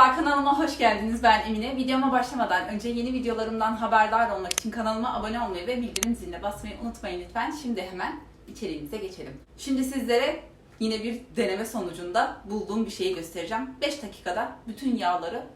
Merhaba, kanalıma hoş geldiniz. Ben Emine. Videoma başlamadan önce yeni videolarımdan haberdar olmak için kanalıma abone olmayı ve bildirim ziline basmayı unutmayın lütfen. Şimdi hemen içeriğimize geçelim. Şimdi sizlere yine bir deneme sonucunda bulduğum bir şeyi göstereceğim. 5 dakikada bütün yağları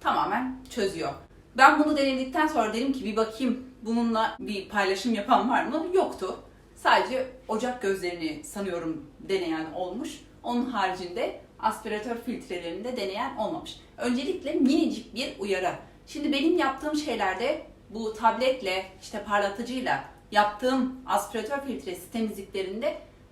tamamen çözüyor. Ben bunu denedikten sonra dedim ki bir bakayım bununla bir paylaşım yapan var mı? Yoktu. Sadece ocak gözlerini sanıyorum deneyen olmuş. Onun haricinde aspiratör filtrelerinde deneyen olmamış. Öncelikle minicik bir uyarı. Şimdi benim yaptığım şeylerde bu tabletle, işte parlatıcıyla yaptığım aspiratör filtresi temizliklerinde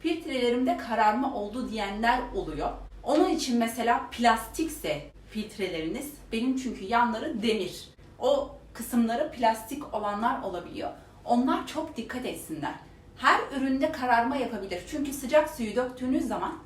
filtrelerimde kararma oldu diyenler oluyor. Onun için mesela plastikse filtreleriniz, benim çünkü yanları demir. O kısımları plastik olanlar olabiliyor. Onlar çok dikkat etsinler. Her üründe kararma yapabilir. Çünkü sıcak suyu döktüğünüz zaman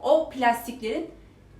o plastiklerin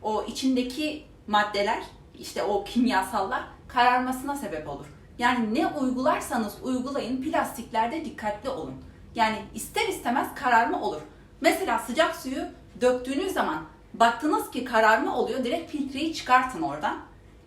o içindeki maddeler, işte o kimyasallar kararmasına sebep olur. Yani ne uygularsanız uygulayın plastiklerde dikkatli olun. Yani ister istemez kararma olur. Mesela sıcak suyu döktüğünüz zaman baktınız ki kararma oluyor, direkt filtreyi çıkartın oradan.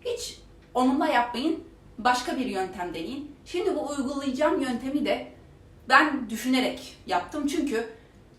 Hiç onunla yapmayın, başka bir yöntem deneyin. Şimdi bu uygulayacağım yöntemi de ben düşünerek yaptım çünkü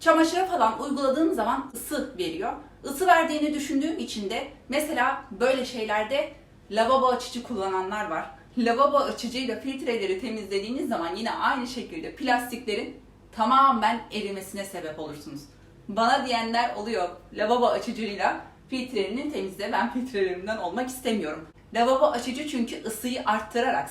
çamaşıra falan uyguladığım zaman ısı veriyor. Isı verdiğini düşündüğüm için de mesela böyle şeylerde lavabo açıcı kullananlar var. Lavabo açıcıyla filtreleri temizlediğiniz zaman yine aynı şekilde plastiklerin tamamen erimesine sebep olursunuz. Bana diyenler oluyor, lavabo açıcıyla filtrelerini temizle, ben filtrelerimden olmak istemiyorum. Lavabo açıcı çünkü ısıyı arttırarak,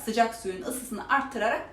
sıcak suyun ısısını arttırarak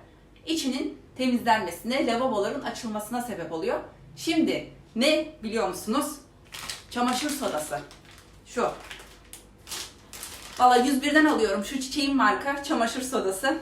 içinin temizlenmesine, lavaboların açılmasına sebep oluyor. Şimdi ne biliyor musunuz? Çamaşır sodası. Şu. Valla 101'den alıyorum. Şu çiçeğin marka çamaşır sodası.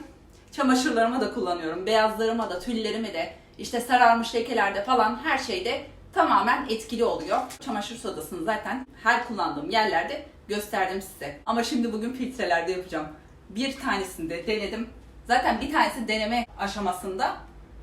Çamaşırlarıma da kullanıyorum. Beyazlarıma da, tüllerime de, işte sararmış lekelerde falan her şeyde tamamen etkili oluyor. Çamaşır sodasını zaten her kullandığım yerlerde gösterdim size. Ama şimdi bugün filtrelerde yapacağım. Bir tanesini de denedim. Zaten bir tanesi deneme aşamasında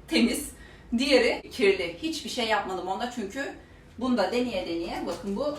temiz. Diğeri kirli. Hiçbir şey yapmadım onda çünkü bunu da deneye bakın bu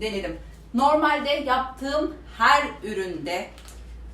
denedim. Normalde yaptığım her üründe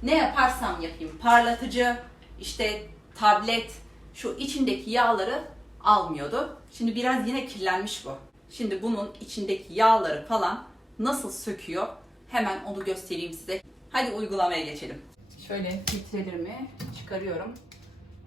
ne yaparsam yapayım parlatıcı, işte tablet şu içindeki yağları almıyordu. Şimdi biraz yine kirlenmiş bu. Şimdi bunun içindeki yağları falan nasıl söküyor hemen onu göstereyim size. Hadi uygulamaya geçelim. Şöyle filtrelerimi çıkarıyorum.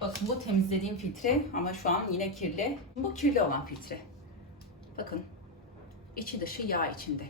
Bakın bu temizlediğim filtre ama şu an yine kirli. Bu kirli olan filtre. Bakın içi dışı yağ içinde.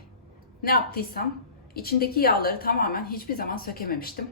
Ne yaptıysam içindeki yağları tamamen hiçbir zaman sökememiştim.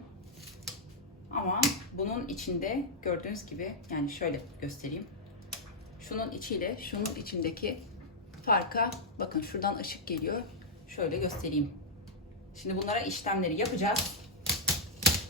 Ama bunun içinde gördüğünüz gibi, yani şöyle göstereyim. Şunun içiyle şunun içindeki farka bakın, şuradan ışık geliyor. Şöyle göstereyim. Şimdi bunlara işlemleri yapacağız.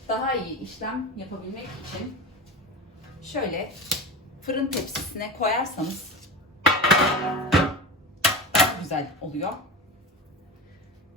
Daha iyi işlem yapabilmek için şöyle fırın tepsisine koyarsanız daha güzel oluyor.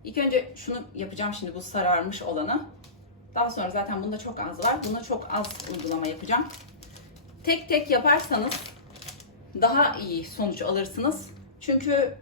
İlk önce şunu yapacağım şimdi, bu sararmış olanı. Daha sonra zaten bunda çok az var. Buna çok az uygulama yapacağım. Tek tek yaparsanız daha iyi sonuç alırsınız. Çünkü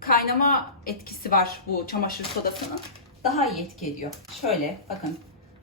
kaynama etkisi var bu çamaşır sodasının. Daha iyi etki ediyor. Şöyle bakın.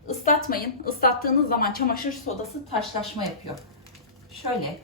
Islatmayın. Islattığınız zaman çamaşır sodası taşlaşma yapıyor. Şöyle.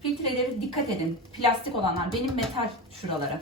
Filtreleri dikkat edin. Plastik olanlar. Benim metal şuraları.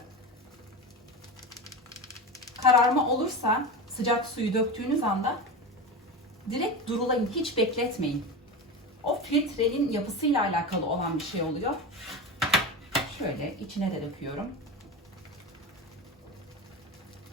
Kararma olursa sıcak suyu döktüğünüz anda direkt durulayın. Hiç bekletmeyin. O filtrenin yapısıyla alakalı olan bir şey oluyor. Şöyle içine de döküyorum.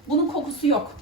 Bunun kokusu yok.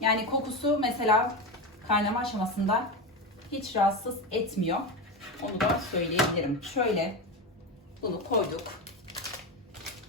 Yani kokusu mesela kaynama aşamasında hiç rahatsız etmiyor. Onu da söyleyebilirim. Şöyle bunu koyduk.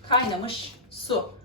Kaynamış su.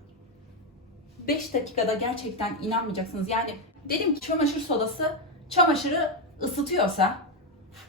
5 dakikada gerçekten inanmayacaksınız. Yani dedim ki çamaşır sodası çamaşırı ısıtıyorsa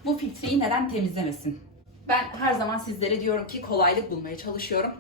bu filtreyi neden temizlemesin? Ben her zaman sizlere diyorum ki kolaylık bulmaya çalışıyorum.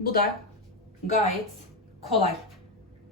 Bu da gayet kolay.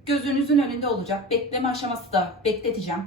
Gözünüzün önünde olacak. Bekleme aşaması da bekleteceğim.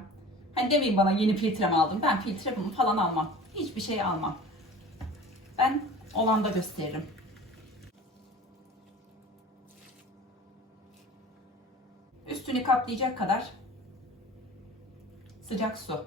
Hani demeyin bana yeni filtremi aldım. Ben filtre bunu falan almam. Hiçbir şey almam. Ben olanda gösteririm. Üstünü kaplayacak kadar sıcak su.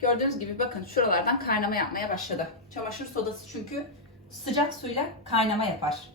Gördüğünüz gibi bakın şuralardan kaynama yapmaya başladı. Çamaşır sodası çünkü sıcak suyla kaynama yapar.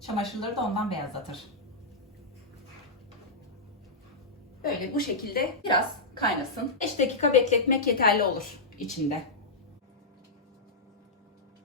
Çamaşırları da ondan beyazlatır. Böyle bu şekilde biraz kaynasın. 5 dakika bekletmek yeterli olur içinde.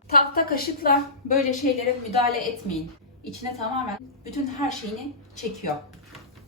Tahta kaşıkla böyle şeylere müdahale etmeyin. İçine tamamen bütün her şeyini çekiyor.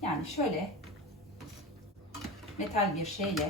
Yani şöyle metal bir şeyle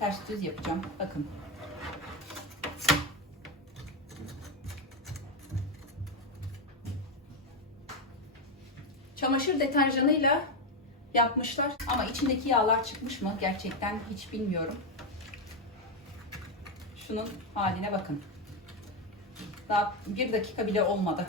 ters düz yapacağım. Bakın. Çamaşır deterjanıyla yapmışlar ama içindeki yağlar çıkmış mı gerçekten hiç bilmiyorum. Şunun haline bakın. Daha 1 dakika bile olmadı.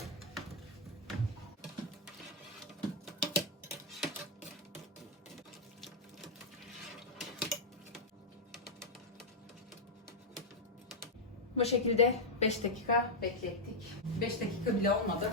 Bu şekilde 5 dakika beklettik. 5 dakika bile olmadı.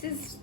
Siz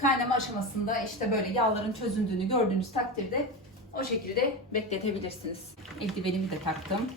kaynama aşamasında işte böyle yağların çözündüğünü gördüğünüz takdirde o şekilde bekletebilirsiniz. Eldivenimi de taktım.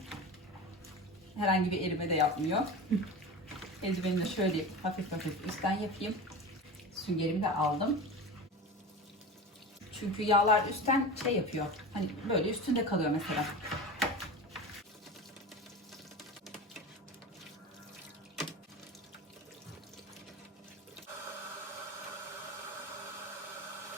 Herhangi bir erime de yapmıyor. Eldivenimi de şöyle hafif hafif üstten yapayım. Süngerimi de aldım. Çünkü yağlar üstten şey yapıyor. Hani böyle üstünde kalıyor mesela.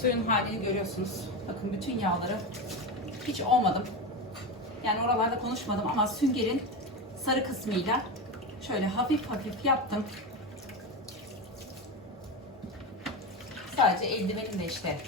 Suyun halini görüyorsunuz. Bakın bütün yağları hiç olmadım. Yani oralarda konuşmadım ama süngerin sarı kısmıyla şöyle hafif hafif yaptım. Sadece eldivenimle işte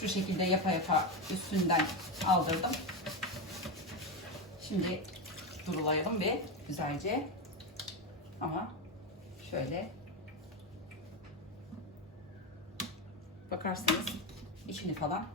şu şekilde yapa yapa üstünden aldırdım. Şimdi durulayalım bir güzelce. Ama şöyle bakarsanız içini falan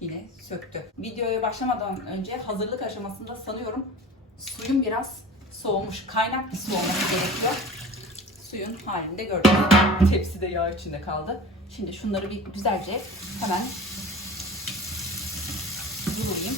yine söktü. Videoya başlamadan önce hazırlık aşamasında sanıyorum suyun biraz soğumuş. Kaynak bir su olması gerekiyor. Suyun halinde gördüğünüz tepsi de yağ içinde kaldı. Şimdi şunları bir güzelce hemen durulayım.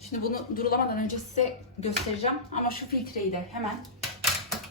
Şimdi bunu durulamadan önce size göstereceğim. Ama şu filtreyi de hemen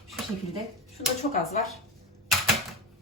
şu şekilde. Şunda çok az var.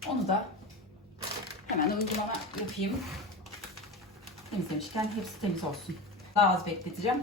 Onu da hemen uygulama yapayım. Temizlemişken hepsi temiz olsun. Daha az bekleteceğim.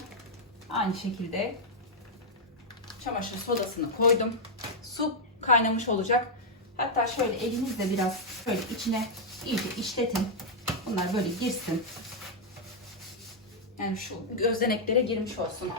Aynı şekilde çamaşır sodasını koydum. Su kaynamış olacak. Hatta şöyle elinizle biraz şöyle içine iyice işletin. Bunlar böyle girsin. Yani şu gözleneklere girmiş olsun.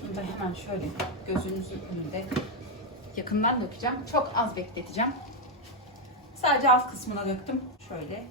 Şunu da hemen şöyle gözünüzün önünde yakından dökeceğim. Çok az bekleteceğim. Sadece alt kısmına döktüm. Şöyle.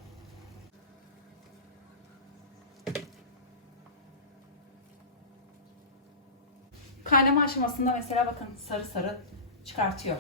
Kaynama aşamasında mesela bakın sarı sarı çıkartıyor.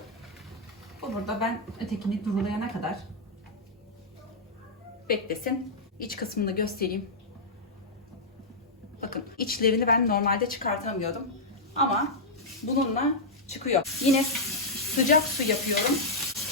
Bu burada ben ötekini durulayana kadar beklesin. İç kısmını göstereyim. Bakın içlerini ben normalde çıkartamıyordum. Ama bununla çıkıyor. Yine sıcak su yapıyorum.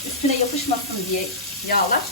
Üstüne yapışmasın diye yağlar.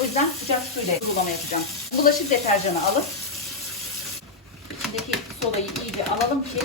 O yüzden sıcak suyla durulama yapacağım. Bulaşık deterjanı alıp içindeki sodayı iyice alalım ki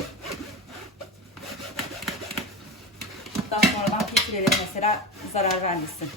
daha sonradan filtrelere mesela zarar vermesin.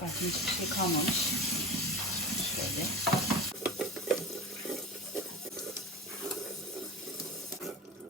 Zaten hiçbir şey kalmamış. Şöyle.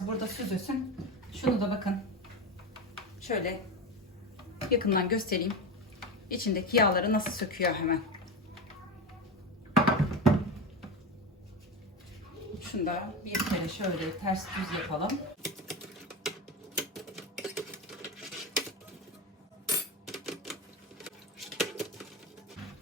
Burada süzülsün. Şunu da bakın. Şöyle yakından göstereyim. İçindeki yağları nasıl söküyor hemen. Şunu da bir kere şöyle ters düz yapalım.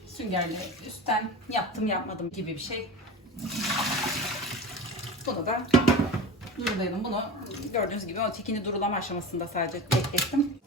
Süngerle üstten yaptım yapmadım gibi bir şey. Bunu da durulayalım. Bunu gördüğünüz gibi o tekini durulama aşamasında sadece beklettim.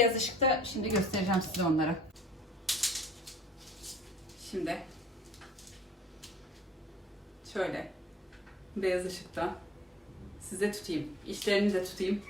beyaz ışıkta şimdi göstereceğim size onları. Şimdi şöyle beyaz ışıkta size tutayım. İçlerini de tutayım.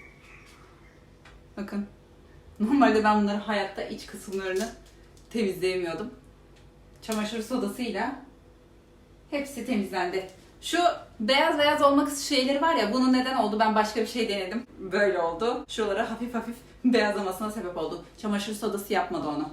Bakın. Normalde ben bunları hayatta iç kısımlarını temizleyemiyordum. Çamaşır sodasıyla hepsi temizlendi. Şu beyaz beyaz olmak şeyleri var ya, bunun neden oldu? Ben başka bir şey denedim. Böyle oldu. Şuralara hafif hafif beyazlamasına sebep oldu. Çamaşır sodası yapmadı onu.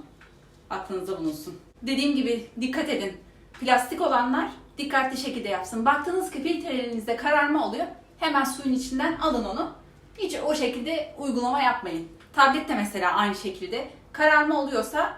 Aklınızda bulunsun. Dediğim gibi dikkat edin. Plastik olanlar dikkatli şekilde yapsın. Baktınız ki filtrelerinizde kararma oluyor. Hemen suyun içinden alın onu. Hiç o şekilde uygulama yapmayın. Tablette mesela aynı şekilde kararma oluyorsa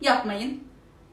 yapmayın.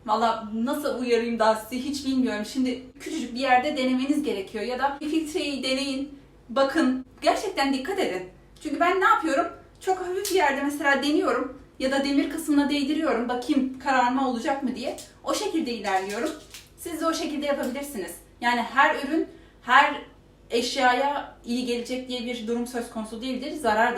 Valla nasıl uyarayım daha sizi hiç bilmiyorum. Şimdi küçücük bir yerde denemeniz gerekiyor. Ya da bir filtreyi deneyin. Bakın. Gerçekten dikkat edin. Çünkü ben ne yapıyorum? Çok hafif bir yerde mesela deniyorum. Ya da demir kısmına değdiriyorum. Bakayım kararma olacak mı diye. O şekilde ilerliyorum. Siz de o şekilde yapabilirsiniz. Yani her ürün, her eşyaya iyi gelecek diye bir durum söz konusu değildir. Zarar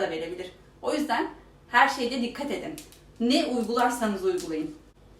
da verebilir. O yüzden her şeyde dikkat edin. Ne uygularsanız uygulayın.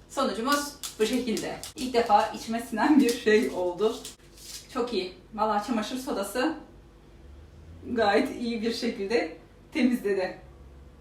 Sonucumuz bu şekilde. İlk defa içime sinen bir şey oldu. Çok iyi. Vallahi çamaşır sodası gayet iyi bir şekilde temizledi.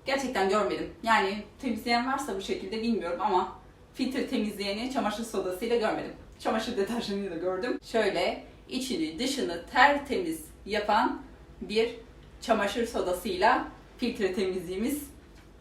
Gerçekten görmedim. Yani temizleyen varsa bu şekilde bilmiyorum ama filtre temizleyeni çamaşır sodasıyla görmedim. Çamaşır deterjanıyla da gördüm. Şöyle içini dışını tertemiz yapan bir çamaşır sodasıyla filtre temizliğimiz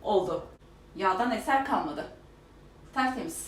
oldu. Yağdan eser kalmadı. Tertemiz.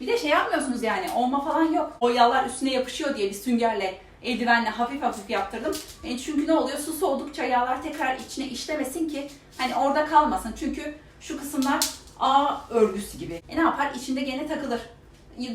Bir de şey yapmıyorsunuz yani, olma falan yok. O yağlar üstüne yapışıyor diye bir süngerle, eldivenle hafif hafif yaptırdım. Çünkü ne oluyor? Su soğudukça yağlar tekrar içine işlemesin ki hani orada kalmasın. Çünkü şu kısımlar ağ örgüsü gibi. Ne yapar? İçinde gene takılır.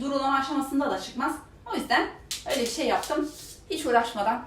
Durulama aşamasında da çıkmaz. O yüzden öyle bir şey yaptım. Hiç uğraşmadan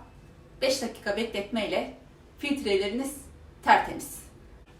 5 dakika bekletmeyle filtreleriniz tertemiz.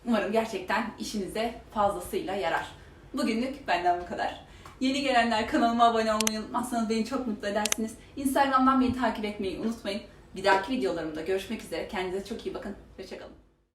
Umarım gerçekten işinize fazlasıyla yarar. Bugünlük benden bu kadar. Yeni gelenler kanalıma abone olmayı unutmazsanız beni çok mutlu edersiniz. Instagram'dan beni takip etmeyi unutmayın. Bir dahaki videolarımda görüşmek üzere. Kendinize çok iyi bakın. Hoşça kalın.